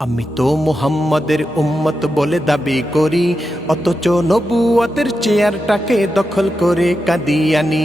আমি তো মুহাম্মাদের উম্মত বলে দাবি করি, অথচ নবুয়তের চেয়ারটাকে দখল করে কাদিয়ানি।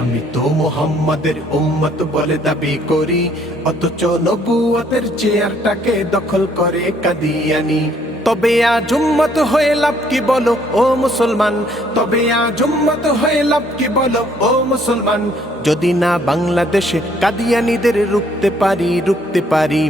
আমি তো মুহাম্মাদের উম্মত বলে দাবি করি, অথচ নবুয়তের চেয়ারটাকে দখল করে কাদিয়ানি। তবে আজ উম্মত হয়ে লাভ কি বলো ও মুসলমান, তবে আজ উম্মত হয়ে লাভ কি বলো ও মুসলমান, যদি না বাংলাদেশে কাদিয়ানীদের রুখতে পারি।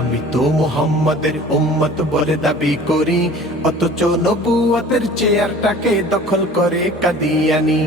আমি তো মুহাম্মাদের উম্মত বলে দাবি করি, অথচ নবুয়তের চেয়ারটাকে দখল করে কাদিয়ানি।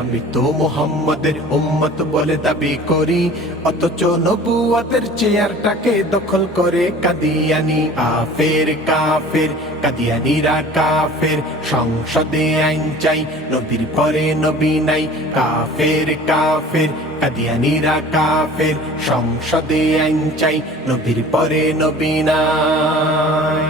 আমি তো মুহাম্মাদের উম্মত বলে দাবি করি, অথচ নবুয়তের চেয়ারটাকে দখল করে কাদিয়ানি। কাফের কাফের কাদিয়ানিরা কাফের, সংসদে আইন চাই, নবীর পরে নবী নাই। কাফের কাফের কাদিয়ানিরা কাফের, সংসদে আইন চাই, নবীর পরে নবী নাই।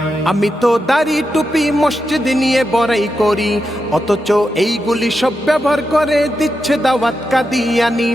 আমি তো দাড়ি টুপি মসজিদ নিয়ে বড়াই করি, অথচ এইগুলি সব ব্যবহার করে দিচ্ছে দাওয়াত কাদিয়ানি।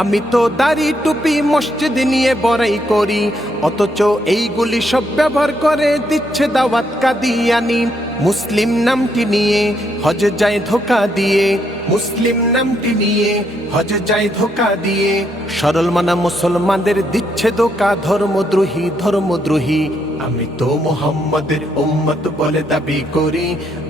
আমি তো দাড়ি টুপি মসজিদ নিয়ে বড়াই করি, অথচ এইগুলি সব ব্যবহার করে দিচ্ছে দাওয়াত কাদিয়ানি। মুসলিম নামটি নিয়ে হজ যায় ধোকা দিয়ে, মুসলিম নামটি নিয়ে হজ যায় ধোকা দিয়ে, সরল মানা মুসলমানদের দিচ্ছে ধোকা, ধর্মদ্রোহী। আমি তো মুহাম্মাদের উম্মত বলে দাবি করি,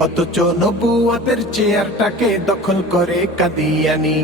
অথচ নবুয়তের চেয়ারটাকে দখল করে কাদিয়ানি।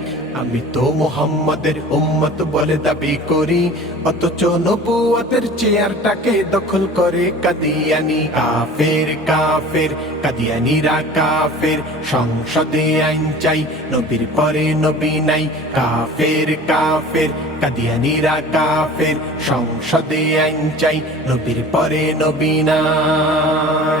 আমি তো মুহাম্মাদের উম্মত বলে দাবি করি, অথচ নবুয়তের চেয়ারটাকে দখল করে কাদিয়ানি। কাফের কাফের কাদিয়ানিরা কাফের, সংসদে আইন চাই, নবীর পরে নবী নাই। কাফের কাফের কাদিয়ানিরা কাফের, সংসদে আইন চাই, নবীর পরে নবী নাই।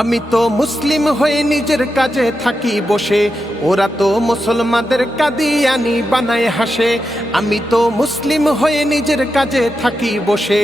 আমি তো মুসলিম হয়ে নিজের কাজে থাকি বসে, ওরা তো মুসলমানদের কাদিয়ানি বানায় হাসে। আমি তো মুসলিম হয়ে নিজের কাজে থাকি বসে,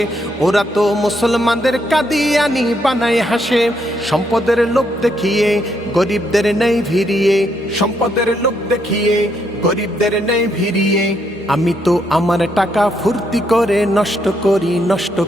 ওরা তো মুসলমানদের কাদিয়ানি বানায় হাসে। সম্পদের লোভ দেখিয়ে গরিবদের নেই ভিড়িয়ে, সম্পদের লোভ দেখিয়ে গরিবদের নেই ভিড়িয়ে, আমি তো আমার টাকা ফুর্তি করে নষ্ট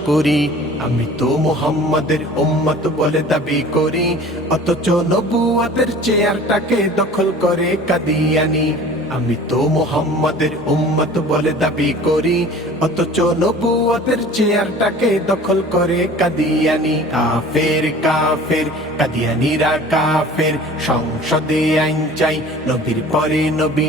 করি। আমি তো মুহাম্মাদের উম্মত বলে দাবি করি, অথচ নবুয়তের চেয়ারটাকে দখল করে কাদিয়ানি। আমি তো মুহাম্মাদের উম্মত বলে দাবি করি, অথচ নবুয়তের চেয়ারটাকে দখল করে কাদিয়ানি। কাফের কাফের কাদিয়ানিরা কাফের, সংসদে আইন চাই, নবীর পরে নবী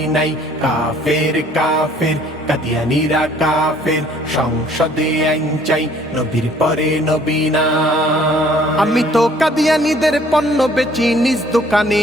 নাই। কাফের কাফের কাদিয়ানিরা কাফের, সংসদে আইন চাই, নবীর পরে নবী নাই। আমি তো কাদিয়ানীদের পণ্য বেচি নিজ দোকানে,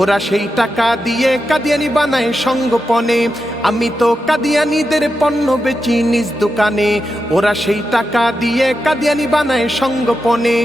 ওরা সেই টাকা দিয়ে কাদিয়ানি বানায় সঙ্গোপনে। আমি তো কাদিয়ানীদের পণ্য বেচি নিজ দোকানে, ওরা সেই টাকা দিয়ে কাদিয়ানি বানায় সঙ্গোপনে।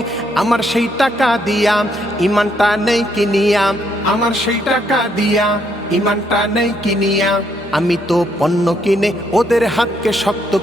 আমার সেই টাকা দিয়া ইমানটা নেই কিনিয়া, আমার সেই টাকা দিয়া ইমানটা নেই কিনিয়া। আমি তো পণ্য কিনে ওদের হাতকে শক্ত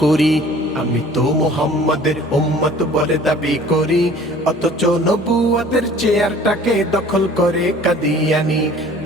করি। আমি তো মুহাম্মাদের উম্মত বলে দাবি করি, অথচ নবুয়তের চেয়ারটাকে দখল করে কাদিয়ানি।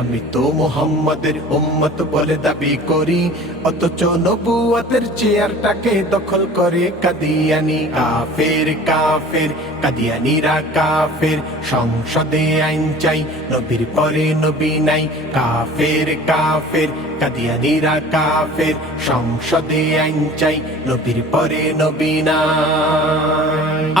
আমি তো মুহাম্মাদের উম্মত বলে দাবি করি, অথচ নবুয়তের চেয়ারটাকে দখল করে কাদিয়ানি। কাফের কাফের কাদিয়ানিরা কাফের, সংসদে আইন চাই, নবীর পরে নবী নাই। কাফের কাফের কাদিয়ানিরা কাফের, সংসদে আইন চাই, নবীর পরে নবী নাই।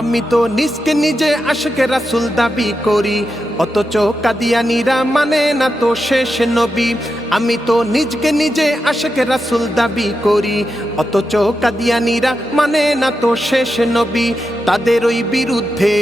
আমি তো নিজকে নিজে আশিকে রাসূল দাবি করি, অথচ কাদিয়ানিরা মানে না তো শেষ নবী। আমি তো নিজকে নিজে আশিকে রাসূল দাবি করি, অথচ কাদিয়ানিরা মানে না তো শেষ নবী। তাদের ওই বিরুদ্ধে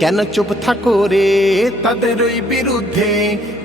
কেন চুপ থাকো রে, তাদের ওই বিরুদ্ধে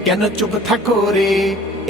কেন চুপ থাকো রে।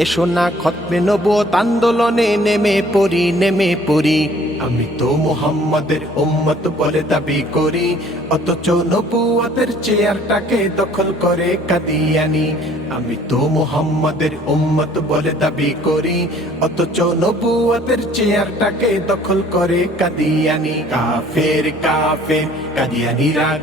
এসো না খতমে নবুয়ত আন্দোলনে নেমে পড়ি। আমি তো মুহাম্মাদের উম্মত বলে দাবি করি, অথচ নবুয়তের চেয়ারটাকে দখল করে কাদিয়ানি। আমি তো মুহাম্মাদের উম্মত বলে দাবি করি, অথচ নবুয়তের চেয়ারটাকে দখল করে কাদিয়ানি। কাফের কাফের কাদিয়ানিরা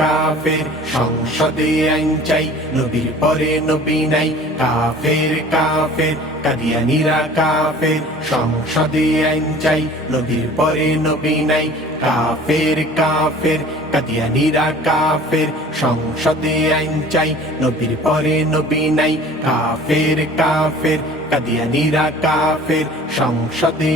কাফের, সংসদে আইন চাই, নবীর পরে নবী নাই। কাফের কাফের কাদিয়ানিরা কাফের, সংসদে আইন চাই, নবীর পরে নবী নাই। কাফের কাফের কাদিয়ানীরা কাফের সংসদে আইন চাই নবীর পরে নবী নাই কাফের কাফের কাদিয়ানীরা কাফের সংসদে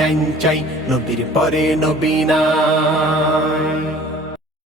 আইন চাই নবীর পরে নবী নাই